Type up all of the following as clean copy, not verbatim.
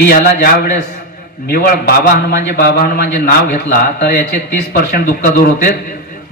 की याला ज्या वेळेस निवळ बाबा हनुमानजी नाव घेतला तर याचे 30% दुःख दूर होते.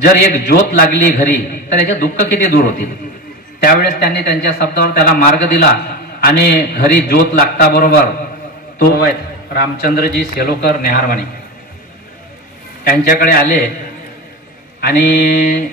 जर एक ज्योत लागली घरी तर याचे दुःख किती दूर होतील. त्यावेळेस त्यांनी त्यांच्या शब्दावर त्याला मार्ग दिला आणि घरी ज्योत लागता बरोबर तो रामचंद्रजी सेलोकर नेहारवाणी त्यांच्याकडे आले आणि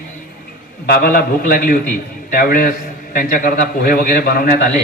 बाबाला भूक लागली होती. त्यावेळेस त्यांच्याकरता पोहे वगैरे बनवण्यात आले.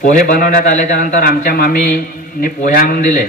पोहे बनवण्यात आल्याच्या नंतर आमच्या मामीने पोहे आणून दिले.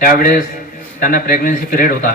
त्यावेळेस त्यांना प्रेग्नन्सी पिरियड होता.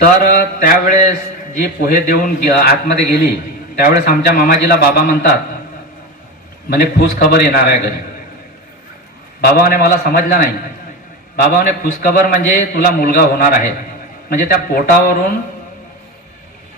तर त्यावेळेस जी पोहे देऊन आतमध्ये गेली त्यावेळेस आमच्या मामाजीला बाबा म्हणतात म्हणे खुशखबर येणार आहे घरी. बाबाने मला समजलं नाही. बाबाने खुशखबर म्हणजे तुला मुलगा होणार आहे. म्हणजे त्या पोटावरून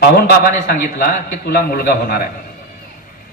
पाहून बाबाने सांगितला की तुला मुलगा होणार आहे.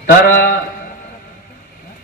तर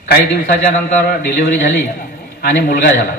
काही दिवसाच्या नंतर डिलिव्हरी झाली आणि मुलगा झाला.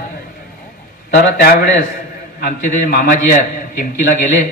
तर त्यावेळेस आमचे ते मामाजी आहेत टिमकीला गेले.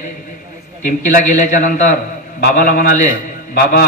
टिमकीला गेल्याच्या नंतर बाबाला म्हणाले बाबा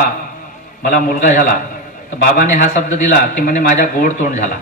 मला मुलगा झाला. तर बाबाने हा शब्द दिला की म्हणे माझ्या गोड तोंड झाला.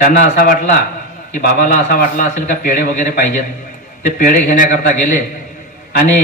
त्यांना असा वाटला की बाबाला असा वाटला असेल का पेढे वगैरे पाहिजेत. ते पेढे घेण्याकरता गेले आणि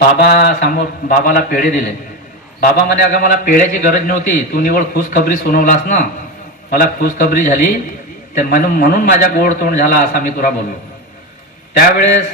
बाबाला पेढे दिले. बाबा म्हणे अगं मला पेढ्याची गरज नव्हती, तू निवळ खुशखबरी सुनावलास ना, मला खुशखबरी झाली ते म्हणून माझ्या गोड तोंड झाला असा मी तुला बोललो. त्यावेळेस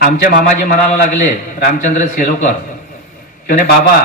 आमचे मामाजी म्हणायला लागले रामचंद्र सेलोकर की म्हणे बाबा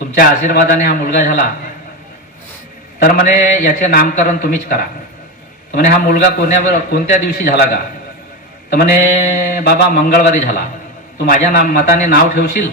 तुमच्या आशीर्वादाने हा मुलगा झाला तर म्हणे याचे नामकरण तुम्हीच करा. तर म्हणे हा मुलगा कोणत्या दिवशी झाला का. तर म्हणे बाबा मंगळवारी झाला. तू माझ्या मताने नाव ठेवशील.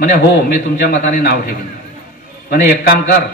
म्हणे हो मी तुमच्या मताने नाव ठेवीन. म्हणे एक काम कर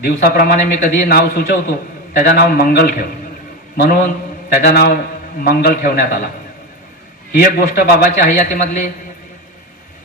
दिवसाप्रमाणे मी कधी नाव सुचवतो त्याचं नाव मंगल ठेव. म्हणून त्याचं नाव मंगल ठेवण्यात आला. ही एक गोष्ट बाबाच्या हयातीमधली.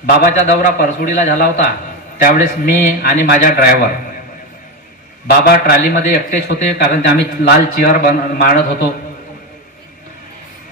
बाबाचा दौरा परसुडीला झाला होता. त्यावेळेस मी आणि माझा ड्रायव्हर बाबा ट्रॉलीमध्ये एकटेच होते कारण आम्ही लाल चेअर मांडत होतो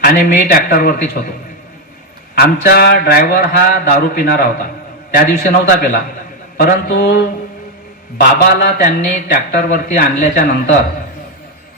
आणि मी ट्रॅक्टरवरतीच होतो. आमचा ड्रायव्हर हा दारू पिणारा होता. त्या दिवशी नव्हता पेला, परंतु बाबाला त्यांनी ट्रॅक्टरवरती आणल्याच्या नंतर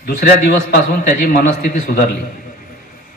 दुसऱ्या दिवसपासून त्याची मनस्थिती सुधारली.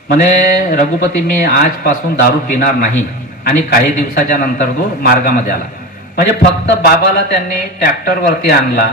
म्हणे रघुपती मी आजपासून दारू पिणार नाही आणि काही दिवसाच्या नंतर तो मार्गामध्ये आला. म्हणजे फक्त बाबाला त्यांनी ट्रॅक्टरवरती आणला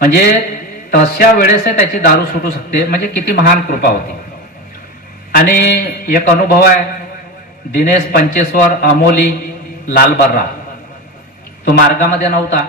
म्हणजे तशा वेळेस त्याची दारू सुटू शकते. म्हणजे किती महान कृपा होती. आणि एक अनुभव आहे दिनेश पंचेश्वर अमोली लालबर्रा तो मार्गामध्ये नव्हता.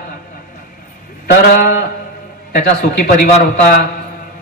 तर त्याचा सुखी परिवार होता.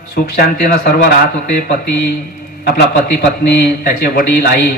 सुख शांतीनं सर्व राहत होते. पती पत्नी त्याचे वडील आई.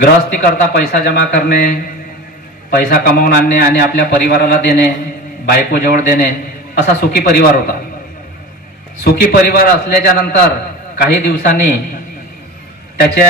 गृहस्थी करता पैसा जमा करणे, पैसा कमावून आणणे आणि आपल्या परिवाराला देणे, बायकोजवळ देणे असा सुखी परिवार होता. सुखी परिवार असल्याच्या नंतर काही दिवसांनी त्याच्या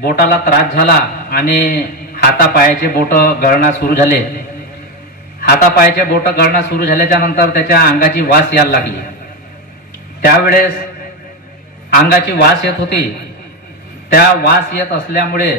बोटाला त्रास झाला आणि हातापायाचे बोट गळणं सुरू झाले. हातापायाचे बोट गळणं सुरू झाल्याच्या नंतर त्याच्या अंगाची वास यायला लागली. त्यावेळेस अंगाची वास येत होती. त्या वास येत असल्यामुळे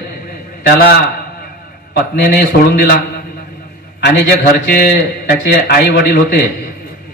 त्याला पत्नीने सोडून दिला आणि जे घरचे त्याचे आई वडील होते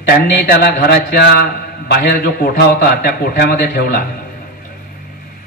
त्यांनी त्याला घराच्या बाहेर जो कोठा होता त्या कोठ्यामध्ये ठेवला.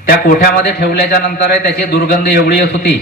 त्या कोठ्यामध्ये ठेवल्याच्या नंतर त्याची दुर्गंध एवढी येत होती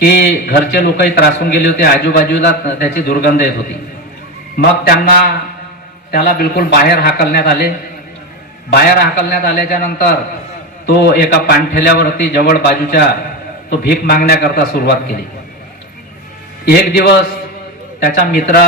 की घरचे लोकही त्रासून गेले होते. आजूबाजूला त्याची दुर्गंध येत होती. मग त्याला बिलकुल बाहेर हाकलण्यात आले. बाहेर हाकलण्यात आल्याच्या नंतर तो एका पाणठेल्यावरती जवळ बाजूच्या तो भीक मागण्याकरता सुरुवात केली. एक दिवस त्याचा मित्र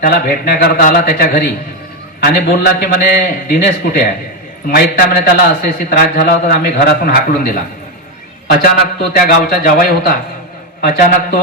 त्याला भेटण्याकरता आला त्याच्या घरी आणि बोलला की म्हणे दिनेश कुठे आहे. माहीत नाही म्हणे त्याला असे त्रास झाला होता. आम्ही घरातून हाकलून दिला. अचानक तो त्या गावचा जवाई होता. अचानक तो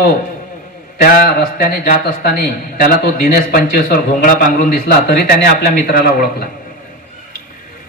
त्या रस्त्याने जात असताना त्याला तो दिनेश पंचेश्वर घोंगडा पांघरून दिसला. तरी त्याने आपल्या मित्राला ओळखला.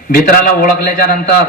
मित्राला ओळखल्याच्या नंतर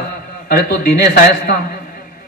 अरे तू दिनेश आहेस ना.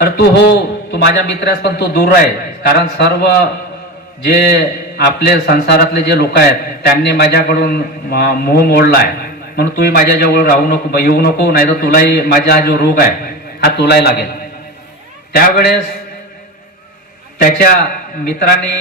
अरे तू हो तू माझ्या मित्र आहेस पण तू दूर आहे कारण सर्व जे आपले संसारातले जे लोक आहेत त्यांनी माझ्याकडून मोह मोडला आहे म्हणून तूही माझ्याजवळ राहू नको येऊ नको नाही तर तुलाही माझा जो रोग आहे हा तुलाही लागेल. त्यावेळेस त्याच्या मित्राने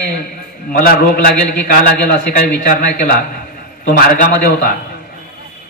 मला रोग लागेल की का लागेल असे काही विचार नाही केला. तो मार्गामध्ये होता.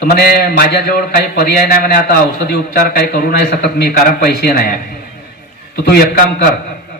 तर म्हणे माझ्याजवळ काही पर्याय नाही म्हणे, आता औषधी उपचार काही करू नाही शकत मी, कारण पैसे नाही आहे. तर तू एक काम कर,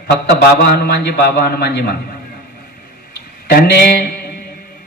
फक्त बाबा हनुमानजी म्हण. त्यांनी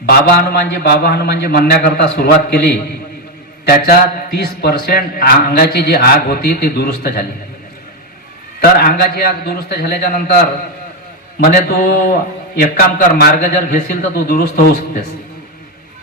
बाबा हनुमानजी म्हणण्याकरता सुरुवात केली. त्याच्या 30% अंगाची जी आग होती ती दुरुस्त झाली. तर अंगाची आग दुरुस्त झाल्याच्या नंतर म्हणे तू एक काम कर, मार्ग जर घेशील तर तू दुरुस्त होऊ शकतेस.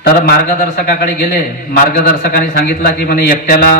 तर मार्गदर्शकाकडे गेले. मार्गदर्शकाने सांगितलं की म्हणे एकट्याला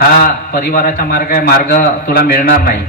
हा परिवाराचा मार्ग आहे, मार्ग तुला मिळणार नाही.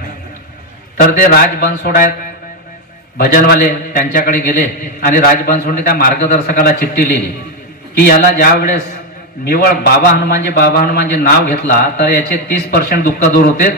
तर ते राज बनसोड आहेत भजनवाले, त्यांच्याकडे गेले आणि राज बनसोडने त्या मार्गदर्शकाला चिठ्ठी लिहिली की याला ज्या वेळेस निवळ बाबा हनुमानजी नाव घेतला तर याचे 30% दुःख दूर होते.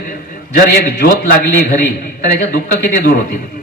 जर एक ज्योत लागली घरी तर याचे दुःख किती दूर होतील.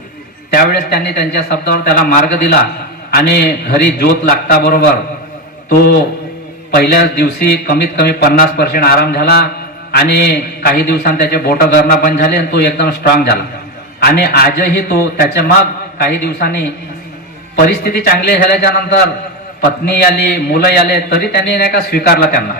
त्यावेळेस त्यांनी त्यांच्या शब्दावर त्याला मार्ग दिला आणि घरी ज्योत लागता बरोबर तो पहिल्याच दिवशी कमीत कमी 50% आराम झाला आणि काही दिवसांनी त्याचे बोट गरणं पण झाले आणि तो एकदम स्ट्रॉंग झाला. आणि आजही तो त्याच्या मग काही दिवसांनी परिस्थिती चांगली झाल्याच्या नंतर पत्नी आली, मुलं आले, तरी त्यांनी नाही का स्वीकारला त्यांना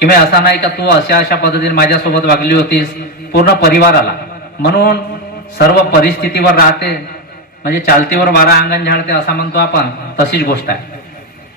की मी असा नाही का तू अशा पद्धतीने माझ्यासोबत वागली होतीस. पूर्ण परिवार आला. म्हणून सर्व परिस्थितीवर राहते, म्हणजे चालतीवर वारा अंगण झाडते असं म्हणतो आपण, तशीच गोष्ट आहे.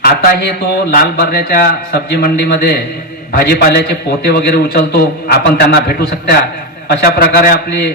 आताही तो लालबर्ऱ्याच्या सब्जी मंडीमध्ये भाजीपाल्याचे पोते वगैरे उचलतो, आपण त्यांना भेटू शकता. अशा प्रकारे आपली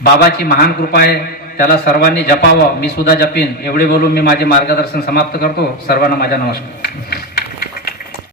बाबाची महान कृपा आहे, त्याला सर्वांनी जपावं. मी सुद्धा जपीन. एवढे बोलून मी माझे मार्गदर्शन समाप्त करतो. सर्वांना माझा नमस्कार.